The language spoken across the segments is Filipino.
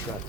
Shot.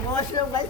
Umuwas lang ba?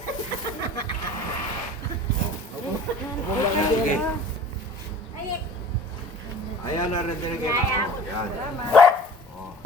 Sige. Ayan na rin talaga. Yan. Oh.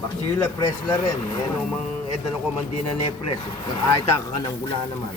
Baksila, press na rin. Yan ang mga edan ko mandina na press. Ay, taka ka ng gula naman.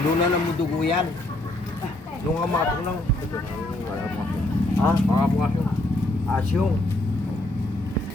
Luna na mo dugo yan. Doon ka mapok lang. Ha? Mapok ako. Asyong.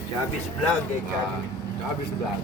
Chavez Vlog eh. Chavez Vlog.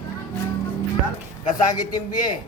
Kasagit yung biye.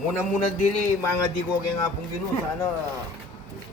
Muna dili, mga di ko kaya nga pong gino. Sana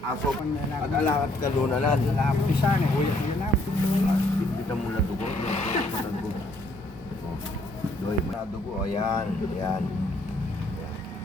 aso at alakat ka luna lan. Lapisan eh. Ulit mo lang. Bitbitan mo na dugo. Doy, dugo. Ayan, ayan.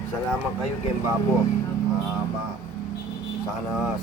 Salamat kayo kay Babo. Sana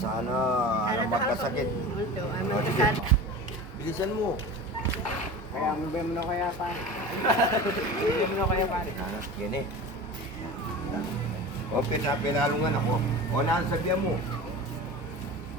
magkasakit. Sige. Bilisan mo. Kaya mo ba mo na kaya pa? Mo na kaya pa? Yan eh. O, pinalungan ako. O, nasabihan mo.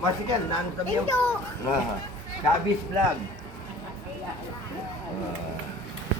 Masikan, nasabihan mo. Chavez Vlog.